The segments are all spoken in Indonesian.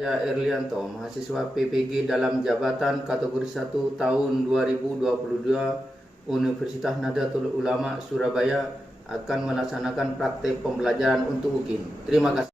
Saya Erlianto, mahasiswa PPG dalam jabatan kategori 1 tahun 2022 Universitas Nahdlatul Ulama Surabaya akan melaksanakan praktek pembelajaran untuk UKIN. Terima kasih.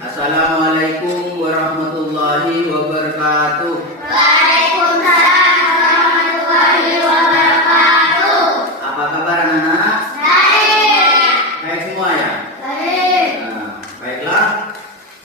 Assalamualaikum warahmatullahi wabarakatuh. Waalaikumsalam warahmatullahi wabarakatuh. Apa kabar anak-anak? Baik. Baik semua ya? Baik. Nah, baiklah.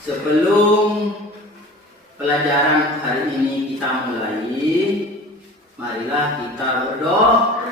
Sebelum pelajaran hari ini kita mulai, marilah kita berdoa.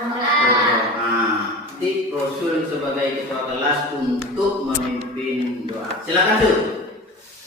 Nanti Rasul sebagai ketua kelas untuk memimpin doa. Silakan Su.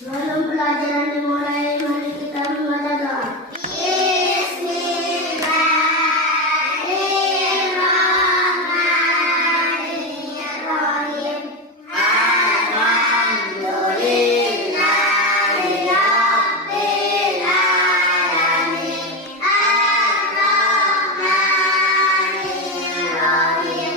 Sebelum pelajaran dimulai, mari kita membaca doa. Bismillahirrahmanirrahim. Alhamdulillahirabbil alamin. Ar-Rahmanirrahim.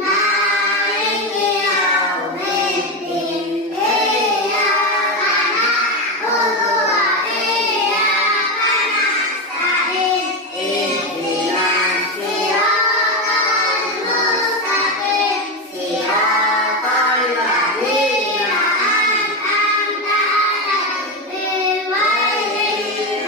Maliki yaumiddin. Iyyaka na'budu wa iyyaka nasta'in. Ihdinas siratal mustaqim. Siratal ladzina an'amta 'alaihim ghairil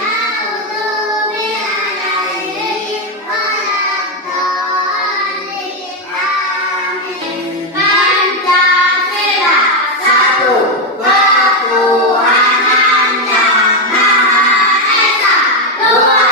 maghdubi 'alaihim waladdallin. Amin. Pancasila, satu ketuhanan yang Maha Esa, dua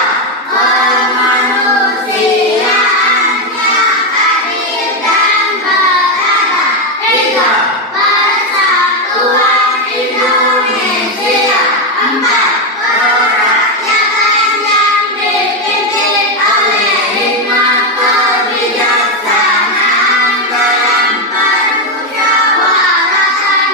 kemanusiaan yang adil dan beradab, tiga persatuan Indonesia, empat kerakyatan yang dipimpin oleh hikmat kebijaksanaan dalam permusyawaratan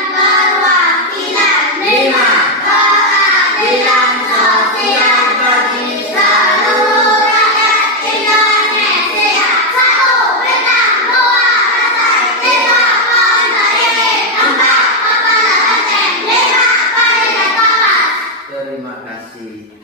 perwakilan, lima keadilan sosial bagi seluruh rakyat Indonesia, satu bintang, dua rantai, tiga pohon berdiri, empat kepala benteng, lima kandidat kelas. Terima kasih.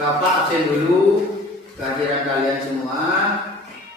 Bapak absen dulu kehadiran kalian semua.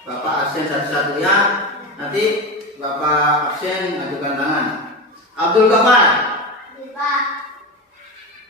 Bapak absen satu-satu ya. Nanti Bapak absen ajukan tangan. Abdul Ghaffar,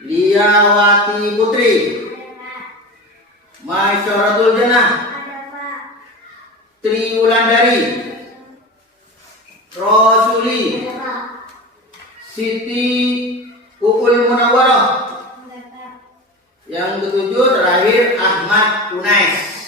Liawati Putri, Maisaratul Jannah, Tri Wulandari, Rosuli, Siti Ukul Munawwarah. Yang ketujuh terakhir Ahmad Unais.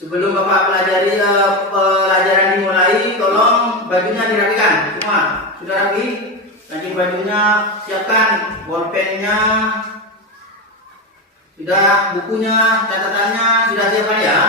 Sebelum Bapak pelajari pelajaran dimulai, tolong bajunya dirapikan semua. Sudah rapi? Kancing bajunya siapkan, bolpennya sudah, bukunya, catatannya sudah siapkan ya.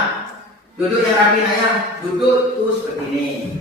Duduk yang rapi ya. Duduk tuh seperti ini.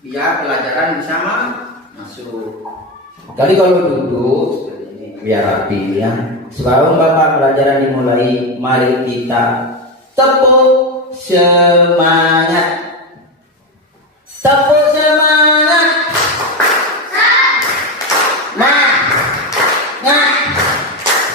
Biar pelajaran bisa masuk. Tadi kalau duduk seperti ini biar rapi ya. Sebelum Bapak pelajaran dimulai, mari kita tepuk semangat. Tepuk semangat.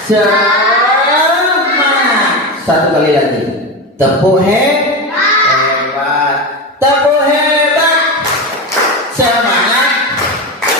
Semangat. Satu kali lagi. Tepuk hebat. Tepuk hebat. Semangat.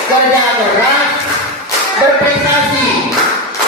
Kerja keras. Berprestasi.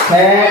Hebat.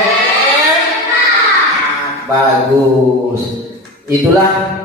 Bagus. Itulah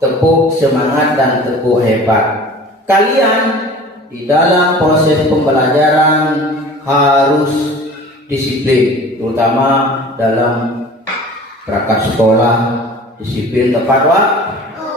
tepuk semangat dan tepuk hebat. Kalian di dalam proses pembelajaran harus disiplin, terutama dalam berangkat sekolah, disiplin tepat waktu.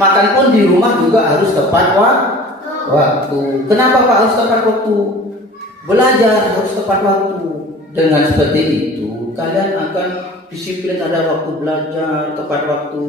Makan pun di rumah juga harus tepat waktu. Kenapa Pak harus tepat waktu? Belajar harus tepat waktu. Dengan seperti itu, kalian akan disiplin ada waktu belajar, tepat waktu,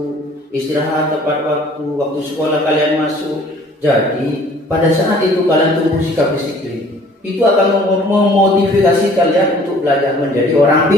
istirahat tepat waktu, waktu sekolah kalian masuk. Jadi pada saat itu kalian tumbuh sikap disiplin. Itu akan memotivasi kalian untuk belajar menjadi orang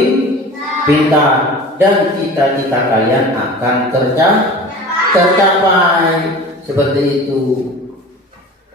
pintar, dan cita-cita kalian akan tercapai seperti itu.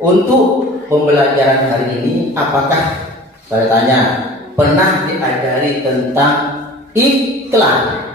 Untuk pembelajaran hari ini, apakah saya tanya, pernah diajari tentang iklan?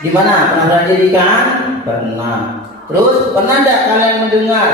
Di mana? Pernah belajar kan? Pernah. Terus pernah tidak kalian mendengar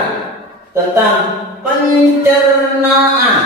tentang pencernaan?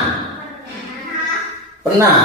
Pernah.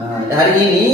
Nah, hari ini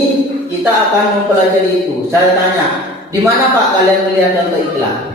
kita akan mempelajari itu. Saya tanya, di mana Pak kalian melihat contoh iklan?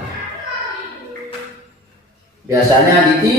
Biasanya di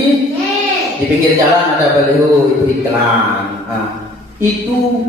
pinggir jalan ada baliho, itu iklan. Nah, itu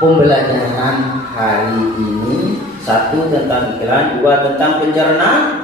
pembelajaran hari ini. Satu tentang iklan, dua tentang pencernaan.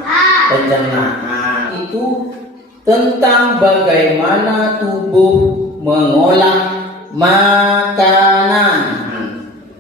Itu tentang bagaimana tubuh mengolah makanan.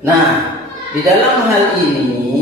Nah, di dalam hal ini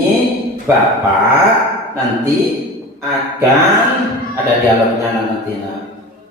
Bapak nanti akan ada dialognya nanti. Nah,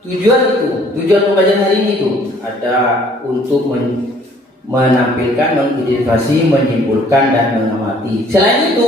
tujuan pembelajaran hari ini itu ada untuk menampilkan, mengidentifikasi, menyimpulkan dan mengamati. Selain itu,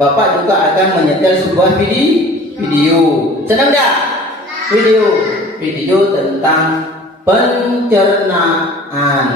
Bapak juga akan menyetel sebuah video. Senang enggak? Video tentang pencernaan.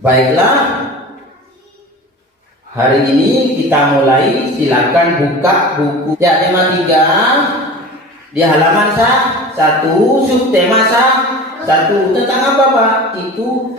Baiklah, hari ini kita mulai. Silakan buka buku ya, tema 3 di halaman 1, subtema 1. Tentang apa Pak? Itu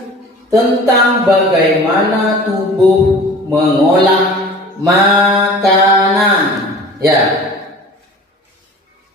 tentang bagaimana tubuh mengolah makanan. Ya.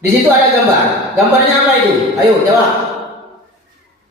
Di situ ada gambar. Gambarnya apa itu? Ayo jawab.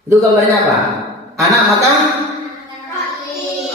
Itu gambarnya apa? Anak makan roti.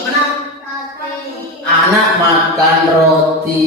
Anak makan roti.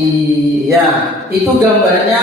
Ya, itu gambarnya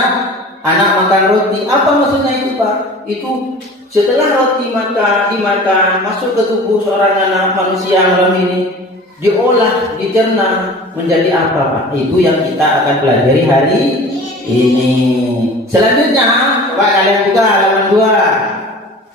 anak makan roti. Apa maksudnya itu Pak? Itu setelah roti dimakan masuk ke tubuh seorang anak manusia malam ini, diolah, dicerna menjadi apa Pak? Itu yang kita akan pelajari hari ini. Selanjutnya, Pak kalian buka halaman 2.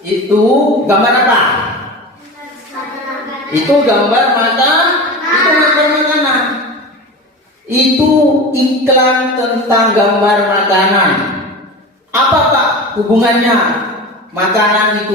Itu gambar apa? Itu gambar makanan. Itu iklan tentang gambar makanan. Apa Pak hubungannya? Makanan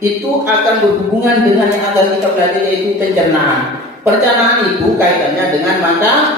itu akan berhubungan dengan yang akan kita pelajari, yaitu pencernaan. Pencernaan itu kaitannya dengan makanan.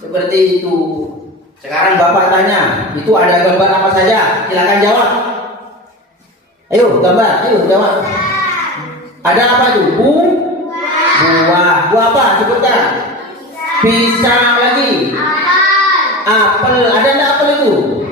Seperti itu. Sekarang Bapak tanya, itu ada gambar apa saja? Silakan jawab. Ayo gambar, ayo jawab. Ada apa itu? Buah. Buah apa? Sebutkan. Pisang lagi. Apel. Ada enggak apel itu?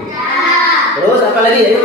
Terus apa lagi? Ayo.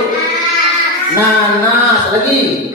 Nanas lagi.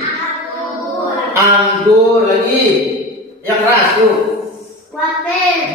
Anggur lagi. Yang keras tuh.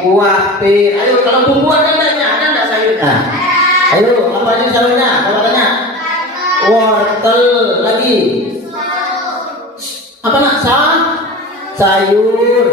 Buah pir. Ayo kalau bumbu ada enggak sayurnya? Ayo apa aja sayurnya? Apa tanya? Wortel lagi. Apa nak? Sayur.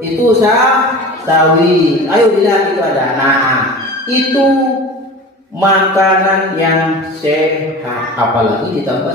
Itu sawi. Ayo bilang itu ada. Nah, itu makanan yang sehat, apalagi ditambah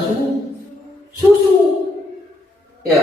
susu. Ya,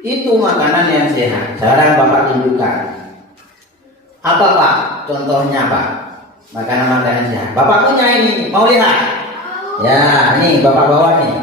itu makanan yang sehat. Sekarang Bapak tunjukkan. Apa Pak? Contohnya Pak, makanan sehat. Bapak punya ini, mau lihat? Ya, ini Bapak bawa nih.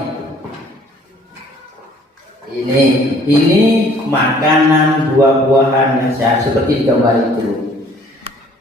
Ini makanan buah-buahan yang sehat seperti di gambar itu.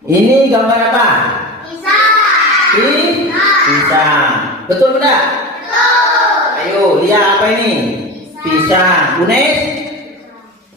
Ini gambar apa? Pisang. Betul tidak? Betul. Ayo lihat apa ini? Pisang. Unes?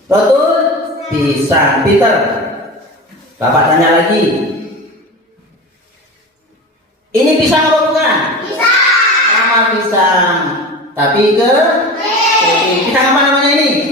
Betul? Pisang. Peter. Bapak tanya lagi. Ini pisang apa bukan? Pisang. Sama pisang. Tapi pisang apa namanya ini?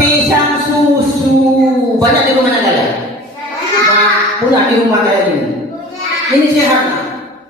Pisang susu. Banyak di rumahnya kalian? Punya di rumah kalian ini? Ini sehat.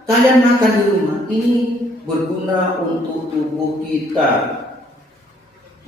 Kalian makan di rumah. Ini berguna untuk tubuh kita.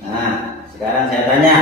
Nah, sekarang saya tanya.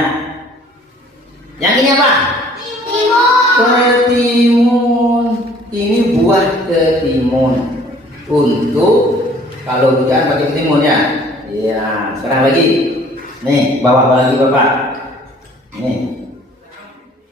Yang ini apa? Ketimun. Ini buah ketimun. Untuk kalau hujan pakai ketimun ya. Iya, sekarang lagi. Nih, bawa lagi Bapak. Nih.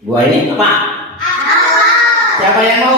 Buah ini apa? Siapa yang mau?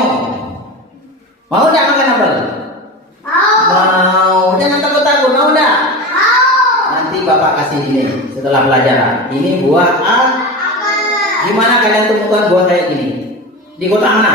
Mau enggak makan apel? Mau. Jangan takut-takut, mau enggak? Nanti Bapak kasih ini setelah pelajaran. Ini buah apel. Gimana kalian temukan buah kayak gini? Di kota mana?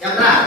Yang terang?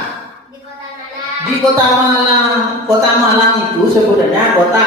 Di kota Malang. Kota Malang itu sebenarnya kota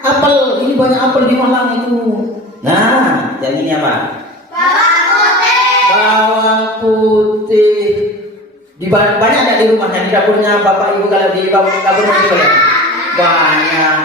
apel. Ini banyak apel di Malang itu. Nah, yang ini apa? Bawang putih. Banyak ada di rumahnya, di dapurnya Bapak Ibu kalau di dapurnya itu ya? Banyak.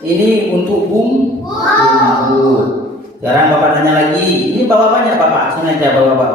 Ini untuk bumbu. Sekarang Bapak tanya lagi. Ini bawa banyak Bapak. Sengaja bawa.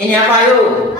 Ini apa yuk?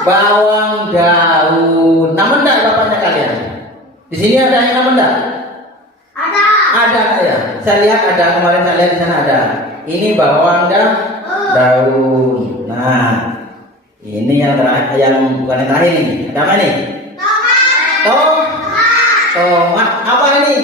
Bawang daun. Nama enggak bapaknya kalian? Di sini ada yang nama enggak? Ada enggak ya? Saya lihat ada, kemarin saya lihat di sana ada. Ini bawang daun. Nah, ini yang terakhir, yang bukan yang terakhir ini. Ada apa nih? Tomat. Apa ini?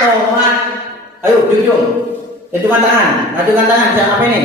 Tomat. Ayo, jujur. Ajukan tangan. Siapa ini?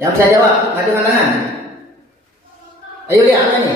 Yang bisa jawab, ajukan tangan. Ayo lihat apa ini?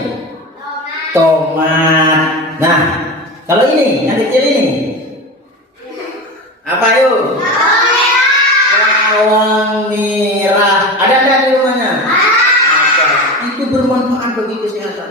Tomat. Nah, kalau ini, yang kecil ini. Apa yuk? Bawang merah. Ada enggak di rumahnya? Ada. Itu bermanfaat bagi kesehatan.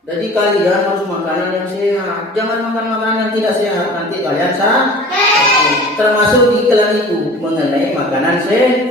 Jadi kalian harus makanan yang sehat. Jangan makan makanan yang tidak sehat. Nanti kalian sakit. Termasuk iklan itu mengenai makanan sehat.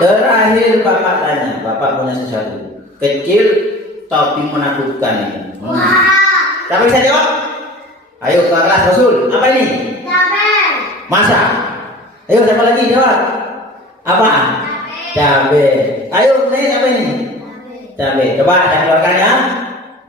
Terakhir Bapak tanya, Bapak punya sesuatu kecil tapi menakutkan ini. Tapi bisa jawab? Ayo ke kelas Rasul. Apa ini? Masa? Ayo siapa lagi jawab? Apa? Cabe. Ayo nih apa ini? Cabe. Coba saya keluarkan ya.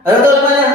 Ayo tuh namanya.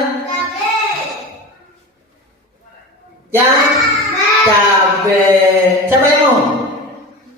Cabe. Siapa yang mau?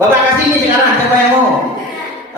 Bapak kasih ini sekarang. Siapa yang mau?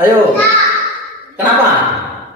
Ayo. Kenapa?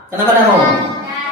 Kenapa dia mau?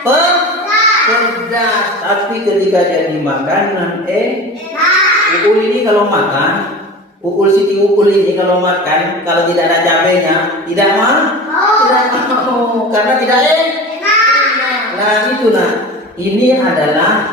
Pedas. Tapi ketika jadi makanan, ukul ini kalau makan, ukul Siti ukul ini kalau makan, kalau tidak ada cabenya, tidak mau. Karena tidak enak. Nah itu ini adalah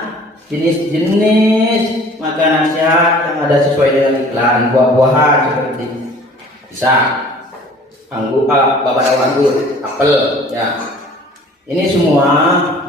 jenis-jenis makanan sehat yang ada sesuai dengan iklan. Buah-buahan seperti pisang, anggur, babat anggur, apel, ya. Ini semua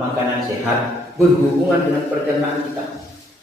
makanan sehat berhubungan dengan pencernaan kita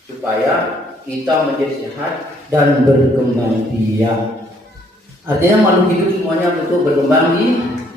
supaya kita menjadi sehat dan berkembang biak. Artinya makhluk hidup semuanya butuh berkembang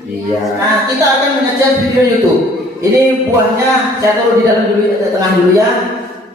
biak. Nah, kita akan menyaksikan video YouTube. Ini buahnya saya taruh di dalam dulu, tengah dulu ya.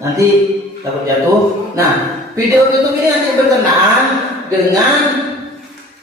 Nanti takut jatuh. Nah, video YouTube ini nanti berkenaan dengan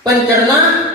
pencernaan.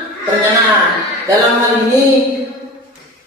Dalam hal ini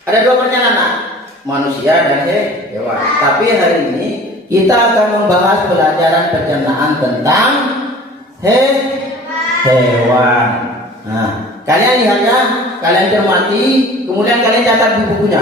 ada dua pencernaan, manusia dan hewan. Tapi hari ini kita akan membahas pelajaran pencernaan tentang hewan. Nah, kalian lihat ya, kalian cermati, kemudian kalian catat di bukunya.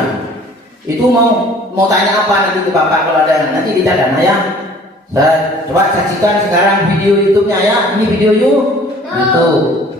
Itu mau tanya apa nanti ke Bapak kalau ada, nanti dicatat ya. Saya coba saksikan sekarang video YouTube-nya ya. Ini video YouTube.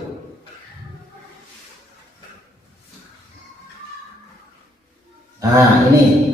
Nah, ini.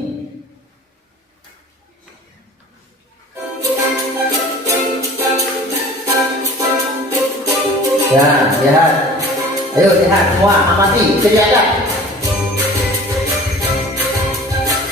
Ya, lihat. Ayo lihat semua, amati, sejajar.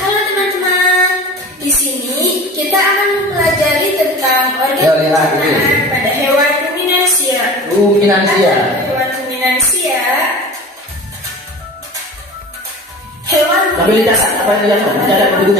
Halo teman-teman, di sini kita akan mempelajari tentang organ pencernaan pada hewan ruminansia. Hewan ruminansia. Hewan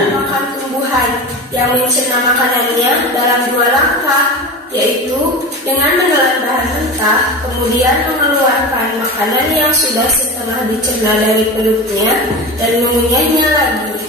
makan tumbuhan yang mencerna makanannya dalam dua langkah, yaitu dengan menelan bahan mentah, kemudian mengeluarkan makanan yang sudah setengah dicerna dari perutnya dan mengunyahnya lagi.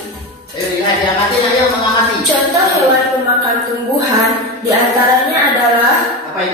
Contoh hewan pemakan tumbuhan diantaranya adalah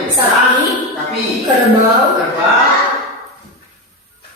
sapi, kerbau,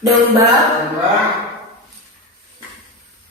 domba,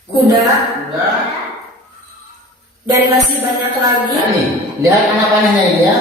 kuda, dan masih banyak lagi. Lihat anak panahnya ini ya.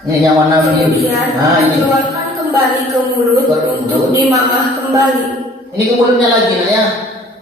Ini yang warna biru. Kemudian mengeluarkan kembali ke mulut untuk dimamah kembali. Ini ke mulutnya lagi nak ya.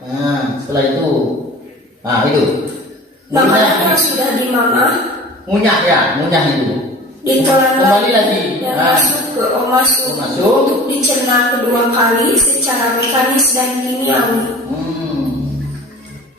Nah, setelah itu, itu. Makanan yang sudah dimamah, Ngunyah ya, ngunyah itu. ditelan Kembali lagi. dan Nah. masuk ke omasum Masuk. untuk dicerna kedua kali secara mekanis dan kimiawi.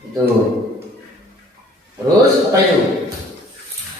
Itu. Terus apa itu?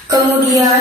Kemudian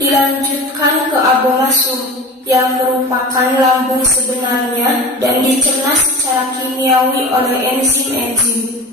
dilanjutkan ke abomasum yang merupakan lambung sebenarnya dan dicerna secara kimiawi oleh enzim-enzim.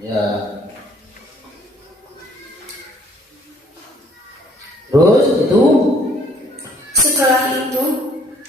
Ya. Terus itu Setelah itu,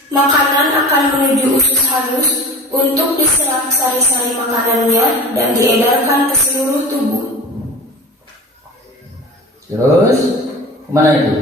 makanan akan menuju usus halus untuk diserap sari-sari makanannya dan diedarkan ke seluruh tubuh. terus kemana itu?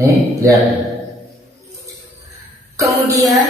Nih, lihat. Kemudian,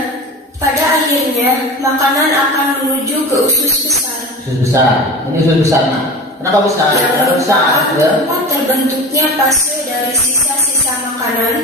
pada akhirnya, makanan akan menuju ke usus besar. Usus besar. Ini usus besar nak. Kenapa besar? Yang Kenapa besar? merupakan Ya. tempat terbentuknya fase dari sisa-sisa makanan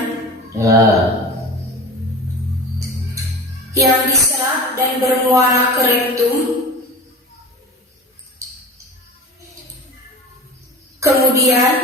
Ya. yang diserap dan bermuara ke rektum, kemudian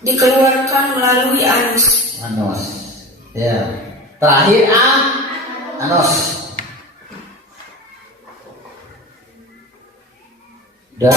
dikeluarkan melalui anus. Anus. Ya. Terakhir anus. Dan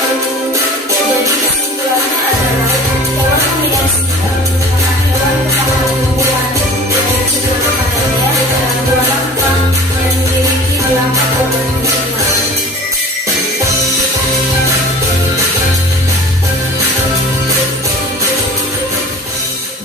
Jadi kesimpulannya adalah dalam kombinasikan maka hewan bersama tumbuhan dengan jumlah makanannya dalam dua langkah yang memiliki belakang organ pencernaan.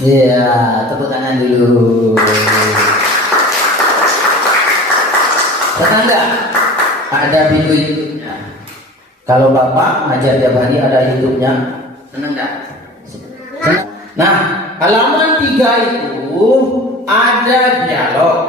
iya, tepuk tangan dulu. Tetangga, ada video YouTube-nya. Kalau Bapak ngajar tiap hari ada YouTube-nya, seneng nggak? Seneng. Nah, halaman 3 itu ada dialog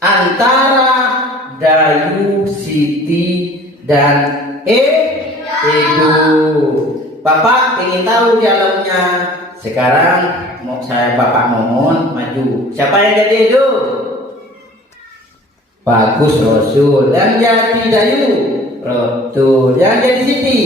antara Dayu, Siti, dan Edo. Bapak ingin tahu dialognya. Sekarang mau Bapak mohon maju. Siapa yang jadi Edo? Bagus Rasul. Yang jadi Dayu? Rasul. Yang jadi Siti?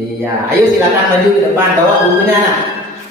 Iya. Ayo silakan maju ke depan, bawa bukunya anak,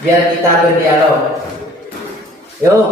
biar kita berdialog. Yuk.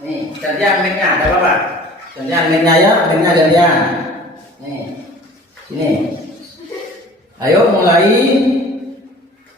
Nih, gantian mic-nya, ada apa? Gantian mic-nya ya, mic-nya gantian. Nih, sini. Ayo mulai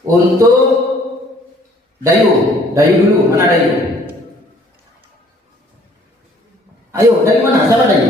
untuk Dayu. Dayu dulu, mana Dayu? Ayo, dari mana? Siapa Dayu?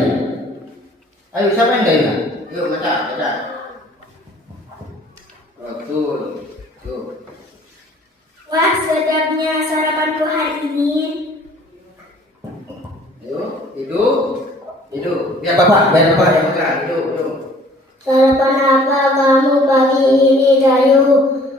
Ayo, siapa yang Dayu? Yuk, baca. Betul. Yuk. Wah, sedapnya sarapanku hari ini. Ayo, hidup. Biar bapak yang pegang. Hidup. Sarapan apa kamu pagi ini, Dayu?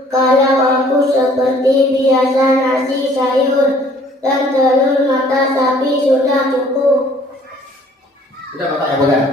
Kalau aku seperti biasa nasi sayur dan telur mata sapi sudah cukup. Sudah bapak yang pegang.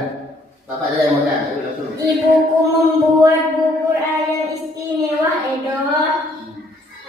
Bapak aja yang pegang. Ayo langsung. Ibuku membuat bubur ayam istimewa, Edo.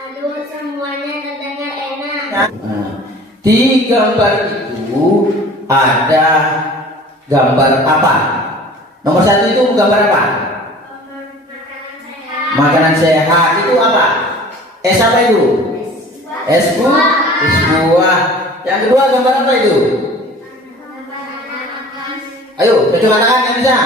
Aduh, semuanya terdengar enak. Nah, di gambar itu ada gambar apa? Nomor 1 itu gambar apa? Makanan sehat itu apa? Es apa itu? Es buah. Yang kedua gambar apa itu? Ayo, coba katakan yang bisa.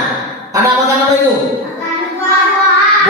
Anak makan apa itu?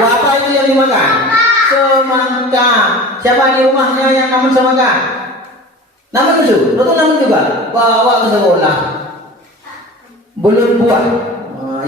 Buah apa itu yang dimakan? Semangka. Siapa di rumahnya yang namun semangka? Namun itu, betul namun juga. Bawa ke sekolah. Belum buah. Nah,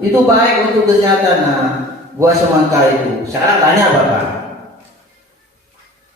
itu baik untuk kesehatan. Nah, buah semangka itu. Sekarang tanya Bapak,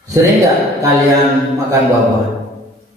sering nggak kalian makan buah-buahan?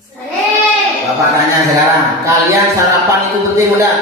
Sering. Bapak tanya sekarang, kalian sarapan itu penting enggak?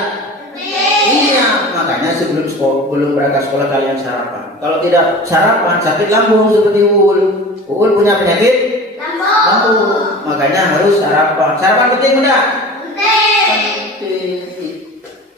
Iya, makanya sebelum berangkat sekolah kalian sarapan. Kalau tidak sarapan, sakit lambung seperti Uul. Uul punya penyakit lambung. Makanya harus sarapan. Sarapan penting enggak? Penting. Penting.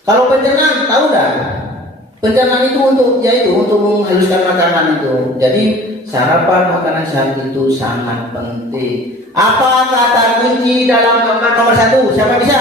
Kalau pencernaan tahu nggak? Pencernaan itu untuk menghaluskan makanan itu. Jadi sarapan makanan sehat itu sangat penting. Apa kata kunci dalam gambar nomor 1? Siapa bisa?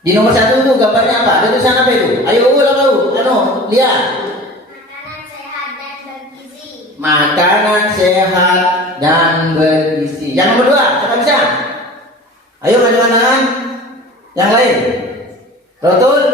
Di nomor 1 itu gambarnya apa? Ada tulisan apa itu? Ayo lihat. Makanan sehat dan bergizi. Makanan sehat dan bergizi. Yang nomor 2, siapa bisa? Ayo maju tangan. Yang lain. Betul?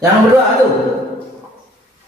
Yang nomor 2 tuh.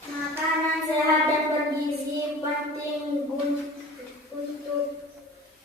Makanan sehat dan bergizi penting untuk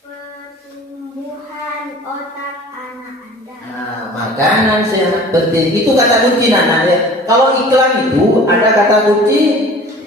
pertumbuhan otak anak Anda. Nah, makanan sehat penting. Itu kata kunci Nana ya. Kalau iklan itu ada kata kunci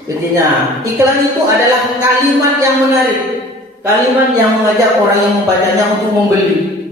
kuncinya. Iklan itu adalah kalimat yang menarik. Kalimat yang mengajak orang yang membacanya untuk membeli.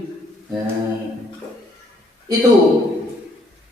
Nah, itu.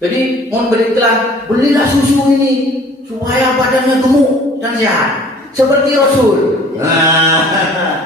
Jadi mau beli iklan, belilah susu ini supaya badannya gemuk dan sehat seperti Rasul. Nah,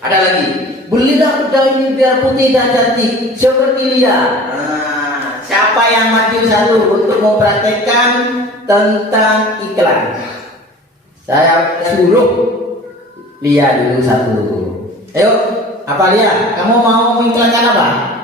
ada lagi, belilah kuda ini biar putih dan cantik seperti Lia. Nah, siapa yang maju satu untuk mempraktekkan tentang iklan? Saya suruh Lia dulu satu. Ayo, apa Lia? Kamu mau mengiklankan apa?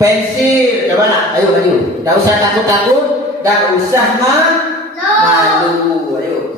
Pensil, coba nak, ayo maju. Tidak usah takut-takut, tidak usah malu. Ayo.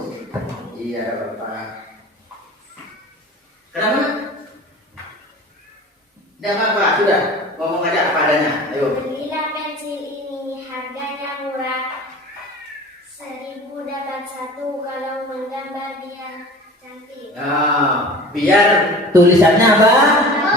Iya Bapak. Kenapa? Tidak apa-apa, sudah. Ngomong aja apa adanya. Ayo. Belilah pensil ini, harganya murah. 1.000 dapat 1 kalau menggambar dia cantik. Nah, biar tulisannya apa?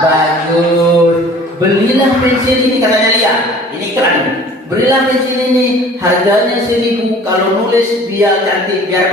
Bagus. Belilah pensil ini, katanya Lia. Ini keren. Belilah pensil ini, harganya 1.000 kalau nulis biar cantik, biar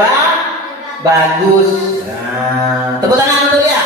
bagus. Nah, tepuk tangan untuk Lia.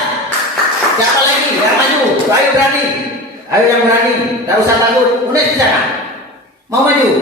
Siapa lagi yang maju? Ayo berani. Ayo yang berani. Tak usah takut. Unes bisa kan? Mau maju?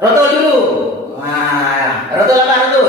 Roto dulu. Nah, roto apa roto?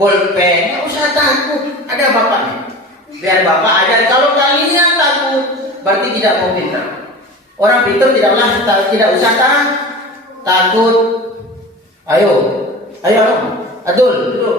Bolpen. Tak usah takut. Ada bapaknya. Biar bapak ajar. Kalau kalian takut, berarti tidak mau pintar. Orang pintar tidak usah takut. Ayo, Adul, duduk.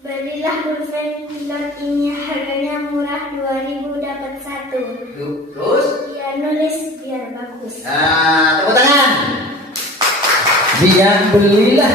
Belilah pulpen pilot ini, harganya murah, 2.000 dapat 1. Terus? Biar nulis biar bagus. Nah, tepuk tangan. Dia belilah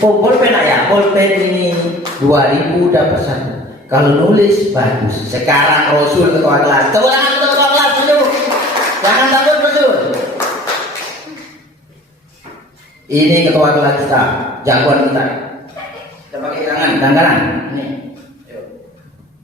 pulpen ya. Pulpen ini 2.000 dapat 1. Kalau nulis bagus. Sekarang Rasul ketua kelas. Tepuk tangan untuk ketua kelas dulu. Jangan takut Rasul. Ini ketua kelas kita, jagoan kita. Kita pakai tangan. Ini. Ayo.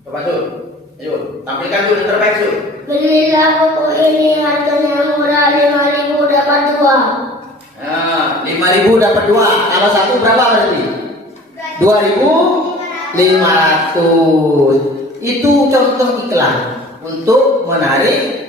Coba Sul. Ayo, tampilkan Sul yang terbaik Sul. Belilah buku ini, harganya murah, 5.000 dapat 2. Nah, 5.000 dapat 2. Kalau 1 berapa berarti? 2.500. Itu contoh iklan untuk menarik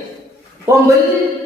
pembeli.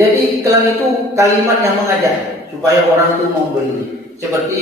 Jadi iklan itu kalimat yang mengajak supaya orang itu mau beli. Seperti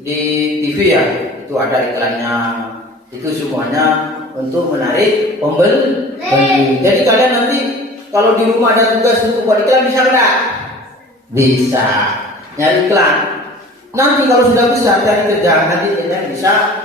di TV ya, itu ada iklannya. Itu semuanya untuk menarik pembeli. Jadi kalian nanti kalau di rumah ada tugas untuk buat iklan bisa enggak? Bisa. Nyari iklan. Nanti kalau sudah besar cari kerja, nanti kalian bisa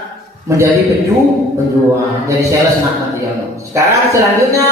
menjadi penjual, jadi sales nanti ya. Sekarang selanjutnya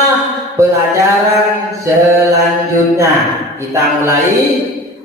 pelajaran selanjutnya kita mulai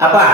apa?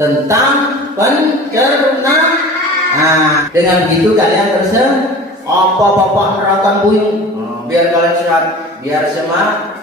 Tentang pencernaan. Nah, dengan begitu kalian bapak nerangkan buyung, biar kalian sehat, biar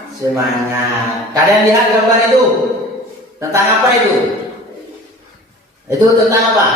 semangat. Kalian lihat gambar itu tentang apa itu? Itu tentang apa?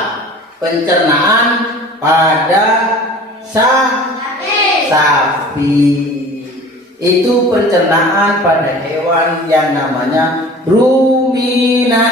Pencernaan pada sapi. Itu pencernaan pada hewan yang namanya ruminansia.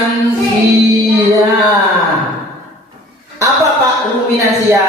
Apa Pak ruminansia?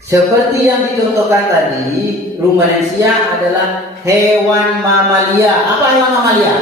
Seperti yang dicontohkan tadi, ruminansia adalah hewan mamalia. Apa hewan mamalia?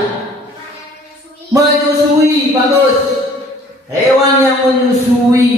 Menyusui, bagus. Hewan yang menyusui,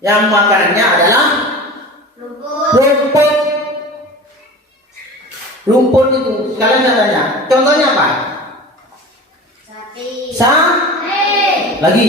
yang makannya adalah rumput. Rumput itu, sekalian saya tanya, contohnya apa? Sapi. Lagi?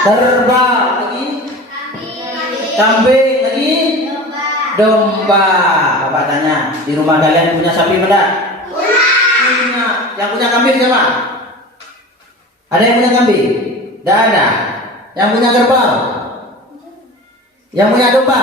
Kerbau. Lagi? Kambing. Lagi? Domba. Bapak tanya, di rumah kalian punya sapi enggak? Punya. Yang punya kambing siapa? Ada yang punya kambing? Tidak ada. Yang punya kerbau? Yang punya domba?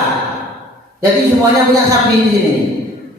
Jadi semuanya punya sapi di sini.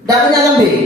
Tidak punya kambing.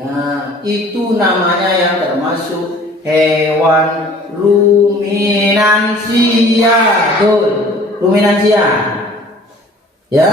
Nah, itu namanya yang termasuk hewan ruminansia. Betul. Ruminansia. Ya,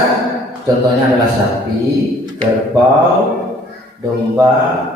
contohnya adalah sapi, kerbau, domba,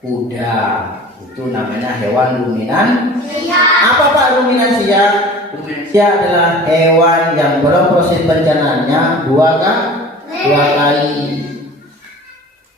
kuda. Itu namanya hewan ruminansia. Apa Pak ruminansia? Ruminansia adalah hewan yang belum proses pencernaannya dua kali.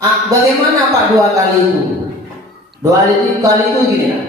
Bagaimana Pak 2 kali itu? 2 kali itu gini lah.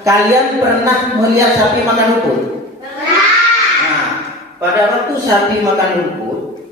Kalian pernah melihat sapi makan rumput? Nah, pada waktu sapi makan rumput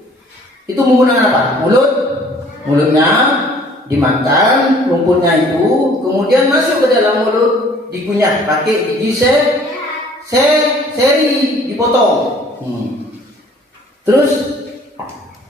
itu menggunakan apa? Mulutnya dimakan rumputnya itu, kemudian masuk ke dalam mulut, dikunyah pakai gigi seri, dipotong. Terus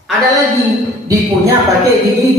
ada lagi dikunyah pakai gigi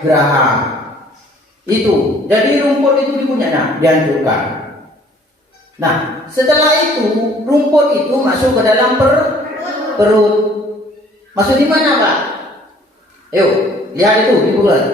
geraham. Itu, jadi rumput itu dikunyahnya, dihancurkan. Nah, setelah itu rumput itu masuk ke dalam perut. Masuk di mana Pak? Ayo, lihat itu di perut.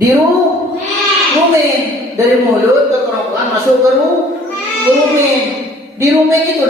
Di rumen. Dari mulut ke kerongkongan masuk ke rumen. Di rumen itu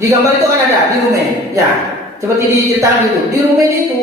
di gambar itu kan ada di rumen. Ya, seperti diceritakan gitu. Di rumen itu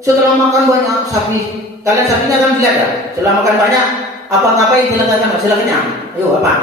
setelah makan banyak sapi, kalian sapinya kan dilihat ya. Setelah makan banyak, apa ngapain silakan kenyang. Ayo apa?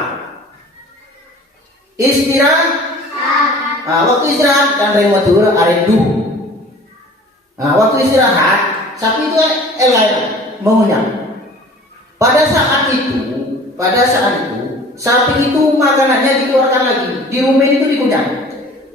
Istirahat. Nah, waktu istirahat dan remotur arendu. Nah, waktu istirahat sapi itu mengunyah. Pada saat itu sapi itu makanannya dikeluarkan lagi. Di rumen itu dikunyah.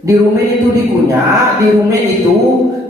Di rumen itu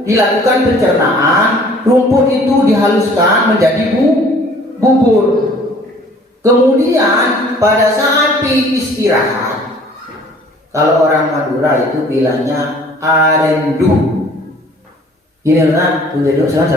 dilakukan pencernaan. Rumput itu dihaluskan menjadi bubur. Kemudian pada saat istirahat, kalau orang Madura itu bilangnya arendu. Gini lah, duduk sama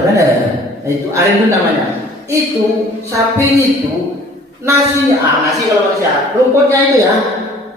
itu arendu namanya. Itu sapi itu nasi kalau manusia, rumputnya itu ya,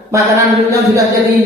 makanan yang sudah jadi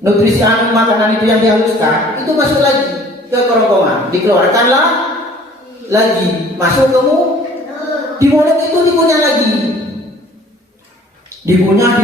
nutrisi makanan itu yang dihaluskan, itu masuk lagi ke kerongkongan, dikeluarkanlah lagi, masuk ke mulut, di mulut itu dikunyah lagi, dikunyah.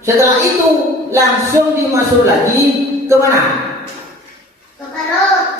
Setelah itu langsung dimasuk lagi ke mana?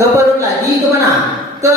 Ke perut lagi ke mana? Ke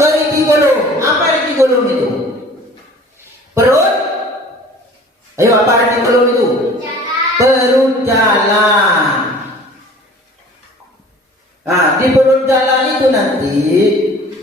retigolum. Apa retigolum itu? Perut? Ayo, apa retigolum itu? Perut jalan. Nah, di perut jalan itu nanti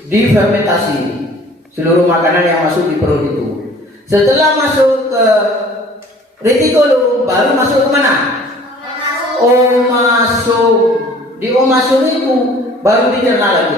difermentasi seluruh makanan yang masuk di perut itu. Setelah masuk ke retigolum, baru masuk ke mana? Omasum. Di omasum itu baru dicerna lagi,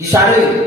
disaring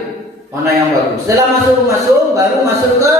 mana yang bagus. Setelah masuk omasum, baru masuk ke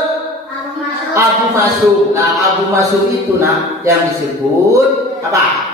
abu masum. Nah, abu masum itu yang disebut apa?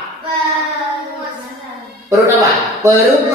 Perut apa? Perut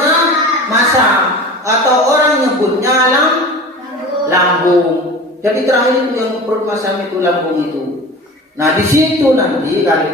masam, atau orang nyebutnya lambung. Jadi terakhir itu yang perut masam itu, lambung itu. Nah, di situ nanti kali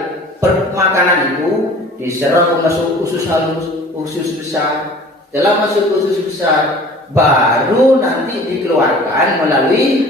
makanan itu diserap masuk usus halus, usus besar. Setelah masuk usus besar, baru nanti dikeluarkan melalui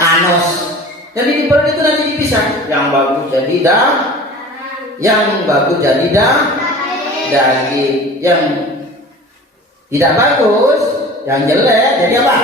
anus. Jadi di perut itu nanti dipisah. Yang bagus jadi daging. Yang tidak bagus, yang jelek jadi apa?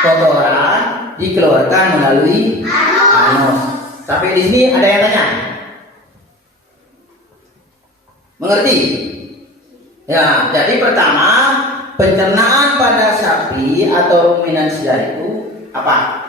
Kotoran dikeluarkan melalui anus. Sampai di sini ada yang tanya? Mengerti? Ya, jadi pertama pencernaan pada sapi atau ruminansia itu apa?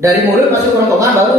Dari mulut masuk kerongkongan baru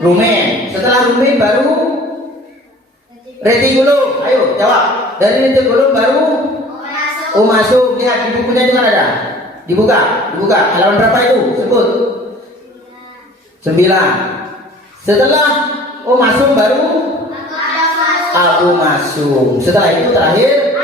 rumen. Setelah rumen baru Retikulum. Ayo jawab. Dari retikulum baru masuk. Lihat di bukunya juga ada. Dibuka. Halaman berapa itu? Sebut. 9. Setelah masuk baru masuk. Setelah itu terakhir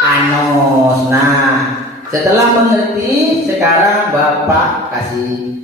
anos. Nah, setelah mengerti, sekarang Bapak kasih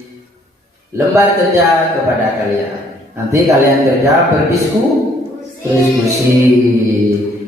lembar kerja kepada kalian. Nanti kalian kerja berdiskusi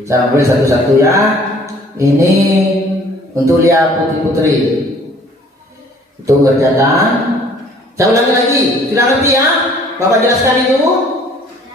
sampai satu-satu ya. Ini untuk Lia Putri. Itu kerjakan. Saya ulangi lagi. Sudah ngerti ya? Bapak jelaskan itu.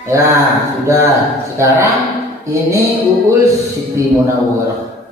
Ya, sudah. Sekarang ini Uul Siti Munawwarah.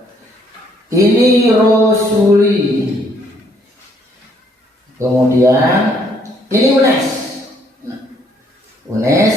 Ini Rosuli. Kemudian ini UNES. UNES.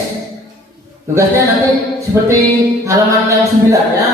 Tugasnya nanti seperti halaman yang 9 ya.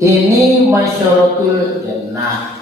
Ini Masyaratul Jannah.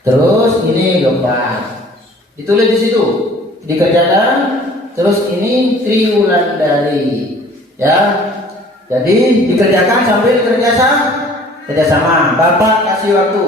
Terus ini Gempar. Ditulis di situ. Dikerjakan. Terus ini Triwulandari. Ya. Jadi dikerjakan sambil kerjasama. Bapak kasih waktu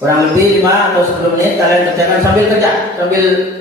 kurang lebih 5 atau 10 menit. Kalian kerjakan sambil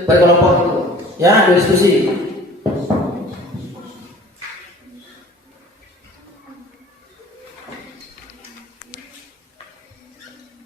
berkelompok dulu. Ya, diskusi.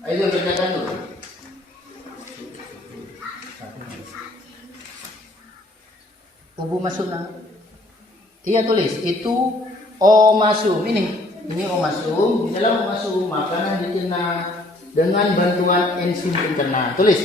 Ayo kerjakan dulu. Ubu masuk. Iya, tulis itu omasum. Ini omasum. Di dalam omasum makanan dicerna dengan bantuan enzim pencerna. Tulis.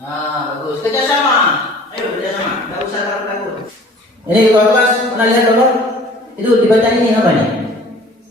Nah, bagus. Kerjasama. Ayo kerjasama. Gak usah takut. Ini kalau kelas pernah lihat dong? Itu dibaca ini apa nih?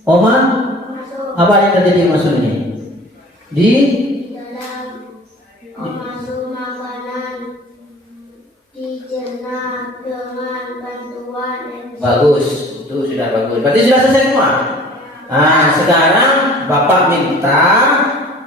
Oma? Apa yang terjadi masuk ini? Di dalam masuk makanan dicerna dengan bantuan enzim. Bagus, itu sudah bagus. Berarti sudah selesai semua. Nah, sekarang Bapak minta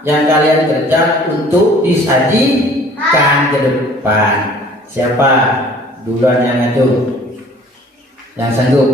yang kalian kerja untuk disajikan ke depan. Siapa duluan yang ngatur? Yang sanggup?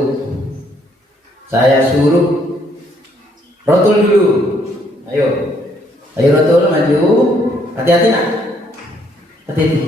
Saya suruh rotul dulu. Ayo rotul maju. Hati-hati nak. Hati-hati.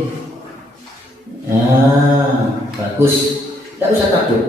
Nah, bagus. Tidak usah takut.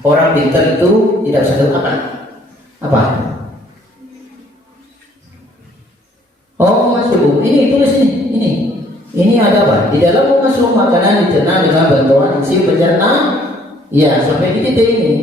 Orang pintar itu tidak usah takut apa? Oh, masuk. Ini tulis ini. Ini ada apa? Di dalam masuk makanan dicerna dengan bantuan enzim pencerna. Ya, sampai di titik ini.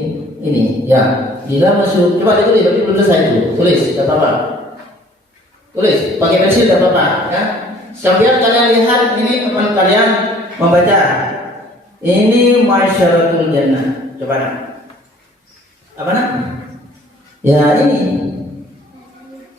Ini, ya. Bila masuk, coba ditulis, tapi belum selesai itu. Tulis, tidak apa-apa. Tulis, pakai pensil tidak apa-apa. Ya. Sambil kalian lihat ini teman kalian membaca. Ini Masyaratul Jannah. Coba nak. Apa nak? Ya ini.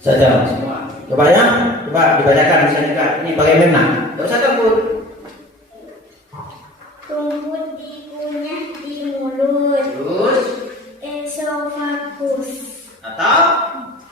Saja semua. Coba ya, coba dibacakan misalnya. Ini pakai mem nak. Tidak usah takut. Rumput dikunyah di mulut. Terus Esofagus. atau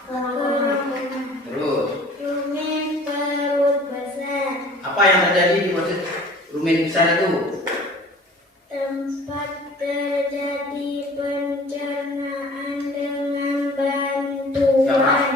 Kerongkongan. terus Rumen perut besar. apa yang terjadi di proses rumen besar itu? Tempat terjadi pencernaan dengan bantuan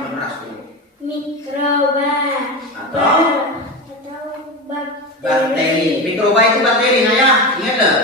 mikroba Atau bakteri. Mikroba itu bakteri, Naya. Ingat lah.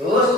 Terus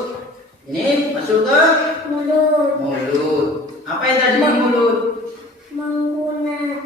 ini masuk ke mulut. Apa yang terjadi di mulut?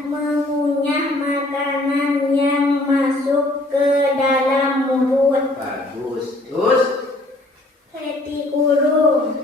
mengunyah makanan yang masuk ke dalam mulut. Bagus. Terus Retikulum.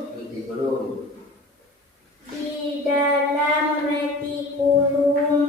Di dalam retikulum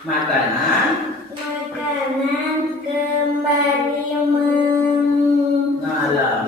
makanan kembali mengalami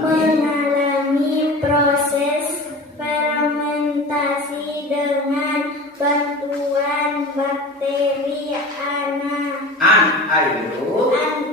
mengalami proses fermentasi dengan bantuan bakteri anaerob.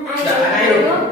anaerob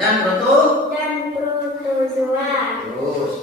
Dan dan protozoa. terus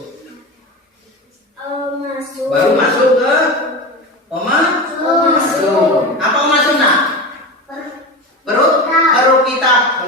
Masuk baru masuk ke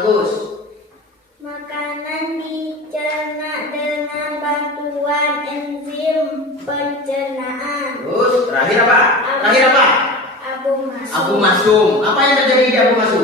bagus. Makanan dicerna dengan bantuan enzim pencernaan. Terus terakhir apa? Terakhir apa? Abu masuk. Abu masum. Apa yang terjadi di abu masum?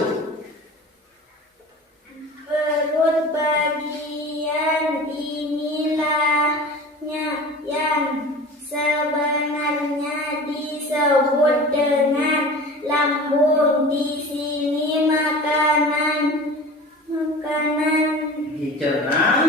Perut bagian inilahnya yang sebenarnya disebut dengan lambung. Di sini makanan dicerna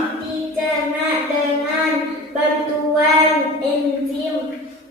dengan bantuan enzim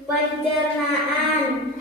pencernaan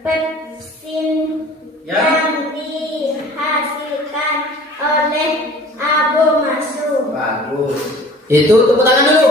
pepsin yang dihasilkan oleh abu masuk. Bagus. Itu tepuk tangan dulu.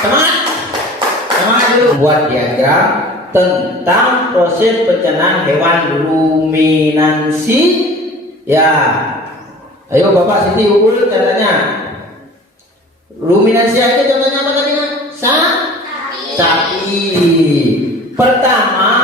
Semangat. Semangat dulu. Buat diagram tentang proses pencernaan hewan ruminansi. Ya. Ayo Bapak Siti ukur caranya. Ruminansi itu contohnya apa tadi? Sapi. Pertama,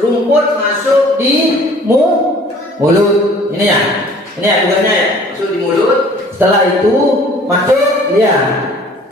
rumput masuk di mulut. Ini ya. Ini ya tugasnya ya. Masuk di mulut. Setelah itu masuk dia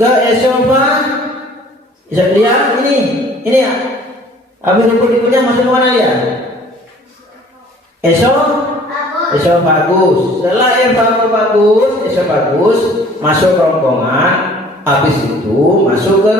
ke esofag. Dia ini ya. Habis rumput dikunyah masuk ke mana dia? Esofagus. Setelah esofagus masuk kerongkongan. Habis itu masuk ke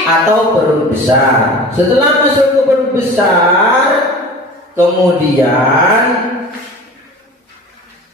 atau perut besar. Setelah masuk ke perut besar, kemudian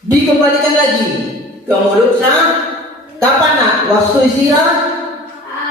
dikembalikan lagi ke mulut kapan nak? Waktu istirahat.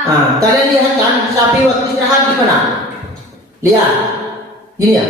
Nah, kalian lihat kan sapi waktu istirahat gimana? Lihat, gini ya.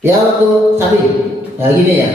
Ya waktu sapi, ya gini ya.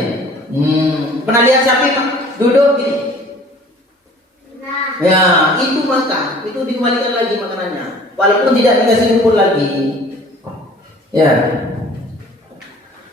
Pernah lihat sapi duduk gini? Ya, itu makan, itu dikembalikan lagi makanannya, walaupun tidak dikasih rumput lagi. Ya.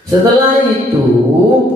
Setelah itu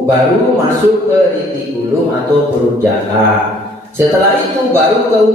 baru masuk ke retikulum atau perut jala. Setelah itu baru ke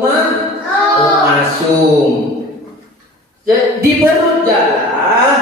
masum. Di perut jala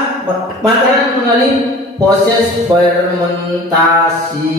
makanan mengalami proses fermentasi.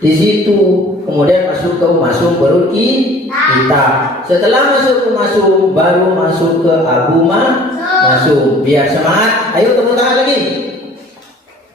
Di situ kemudian masuk ke masum perut kita. Setelah masuk ke masum baru masuk ke abu masum. Biar semangat. Ayo tepuk tangan lagi.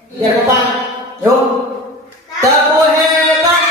Biar kompak. Yuk. Tepuk hebat.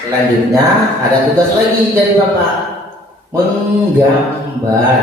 Selanjutnya ada tugas lagi dari Bapak, menggambar.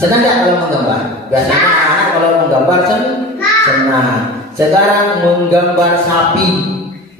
Senang nggak kalau menggambar? Biasanya anak kalau menggambar senang. Sekarang menggambar sapi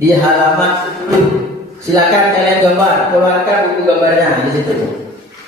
di halaman 10. Silakan kalian gambar, keluarkan buku gambarnya di situ.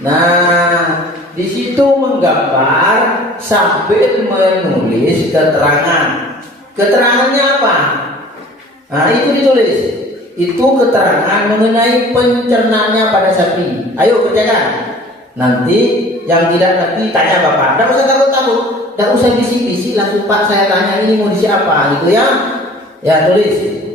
Nah, di situ menggambar sambil menulis keterangan. Keterangannya apa? Nah, itu ditulis. Itu keterangan mengenai pencernaannya pada sapi. Ayo kerjakan. Nanti yang tidak ngerti tanya Bapak. Tidak usah takut-takut, tidak usah bisik-bisik, langsung Pak saya tanya ini mau diisi apa gitu ya. Ya tulis.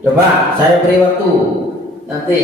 Coba saya beri waktu. Nanti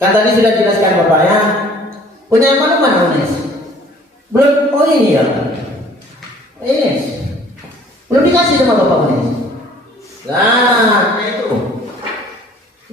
kan tadi sudah jelaskan Bapak ya. Punya mana Unes? Belum. Oh ini ya. Ini belum dikasih sama Bapak Unes. Nah itu.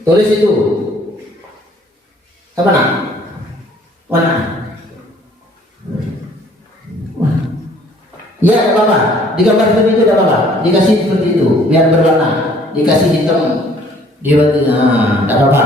Tulis itu. Apa nak? Mana? Ya, ada apa? Digambar seperti itu ada apa? Dikasih seperti itu, biar berwarna. Dikasih hitam di bagian. Nah, ada apa?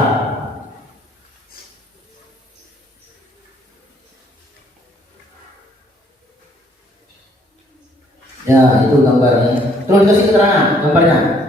Ya, itu gambarnya. Terus dikasih keterangan gambarnya.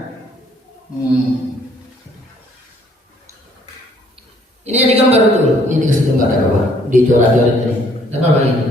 Ini yang digambar betul. Ini dikasih gambar ada apa? Dicoret-coret ini. Tidak apa ini?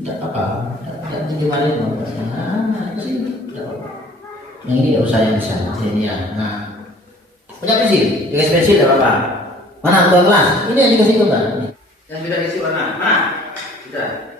Tidak apa. Tidak gimana ini? Nah, itu sih. Tidak apa. Yang ini tidak usah yang bisa. Ini ya. Nah, punya pensil. Dikasih pensil tidak apa. Mana keluar kelas? Ini yang dikasih gambar. Yang sudah dikasih warna. Mana? Sudah.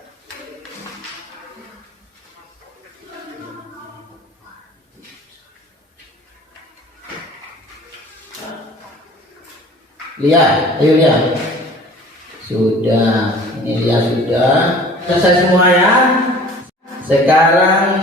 Lihat, ayo lihat. Sudah, ini dia sudah. Selesai semua ya. Sekarang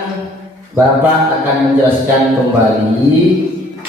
Bapak akan menjelaskan kembali.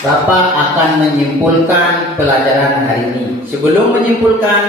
Bapak akan menyimpulkan pelajaran hari ini. Sebelum menyimpulkan,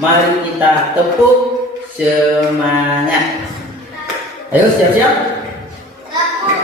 mari kita tepuk semangat. Ayo siap-siap.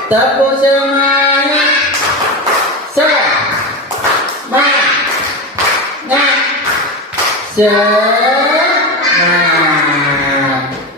Tepuk semangat. Semangat. Semangat.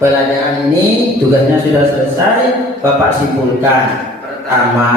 Pelajaran ini tugasnya sudah selesai. Bapak simpulkan. Pertama,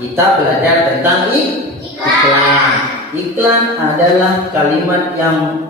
kita belajar tentang iklan. Iklan adalah kalimat yang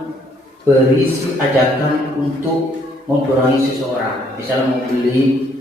berisi ajakan untuk mempengaruhi seseorang. Misalnya mau beli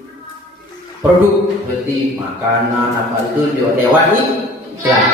produk seperti makanan apa itu lewat iklan.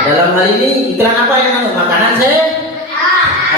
Dalam hal ini iklan apa yang makanan ada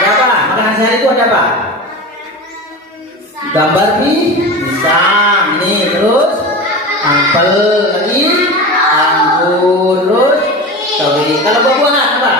apa? Makanan sehari itu ada apa? Gambar pisang ini, terus apel lagi, anggur, terus strawberry. Kalau buah-buahan apa?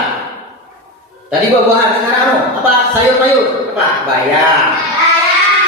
Tadi buah-buahan, sekarang apa? Sayur-mayur apa? Bayam,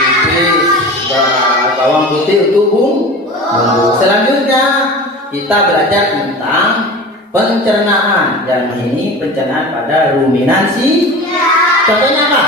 tipis, bawang putih untuk bumbu. Selanjutnya kita belajar tentang pencernaan. Dan ini pencernaan pada ruminansi. Contohnya apa?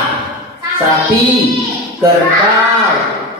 Sapi, kerbau,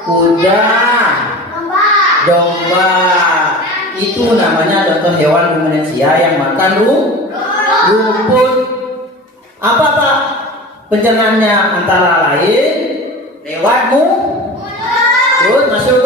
kuda, domba. Itu namanya contoh hewan ruminansia yang makan rumput. Apa Pak? Pencernaannya antara lain lewat terus masuk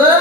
ke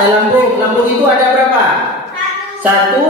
lambung. Lambung itu ada berapa? Satu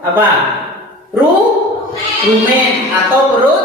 apa? Rumen atau perut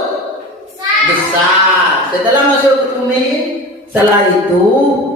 besar. Setelah masuk ke rumen, setelah itu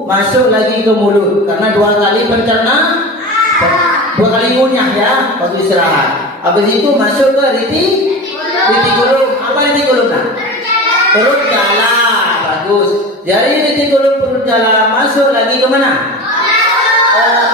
masuk lagi ke mulut karena 2 kali pencernaan, 2 kali ngunyah ya waktu istirahat. Habis itu masuk ke retikulum. Apa retikulum? Perut dalam. Bagus. Dari retikulum perut dalam masuk lagi ke mana?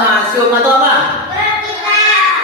Masuk atau apa?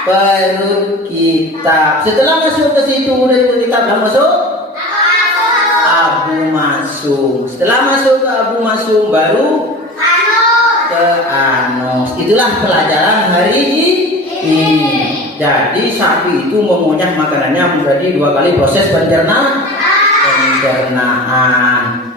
Perut kita. Setelah masuk ke situ perut kita masuk abu masung. Setelah masuk ke abu masung baru ke anus. Itulah pelajaran hari ini. Jadi sapi itu mengunyah makanannya menjadi 2 kali proses pencernaan.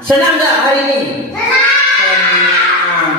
Senang nggak hari ini? Senang.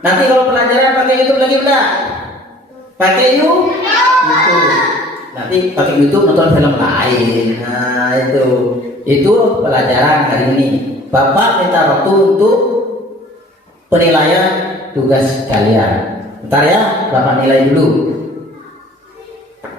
Nanti kalau pelajaran pakai YouTube lagi udah? Pakai YouTube. Nanti pakai YouTube nonton film lain. Nah itu pelajaran hari ini. Bapak minta waktu untuk penilaian tugas kalian. Bentar ya, Bapak nilai dulu.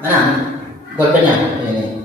Mana? Golpennya ini.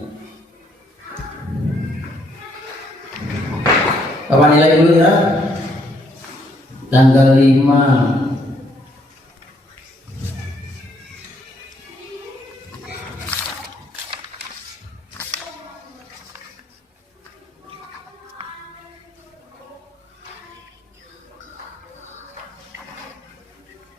Bapak nilai dulu ya. Tanggal 5.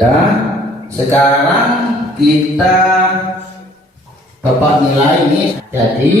Dan sekarang kita Bapak nilai ini. Jadi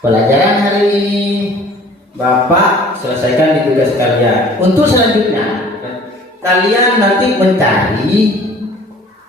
pelajaran hari ini Bapak selesaikan di tugas kalian. Untuk selanjutnya kalian nanti mencari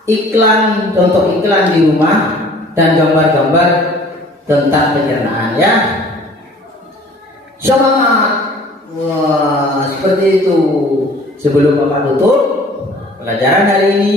iklan, contoh iklan di rumah dan gambar-gambar tentang pencernaan ya. Semangat. Wah, seperti itu. Sebelum Bapak tutup pelajaran hari ini,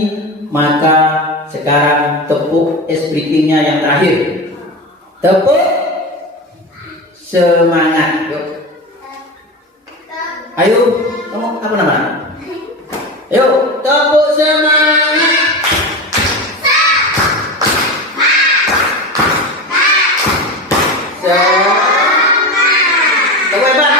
maka sekarang tepuk speakingnya yang terakhir. Tepuk semangat. Yuk. Ayo, kamu apa nama? Yuk, tepuk semangat.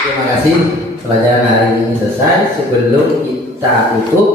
Terima kasih. Pelajaran hari ini selesai. Sebelum kita tutup,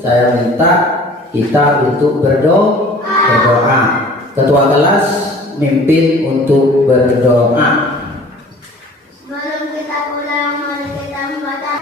saya minta kita untuk berdoa. Ketua kelas mimpin untuk berdoa. Sebelum kita pulang, mari kita membaca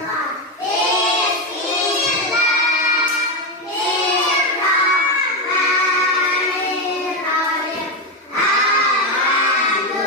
Bismillahirrahmanirrahim.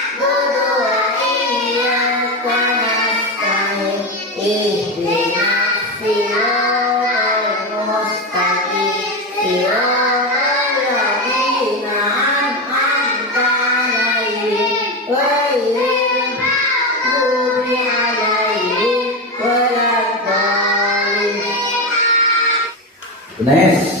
Next.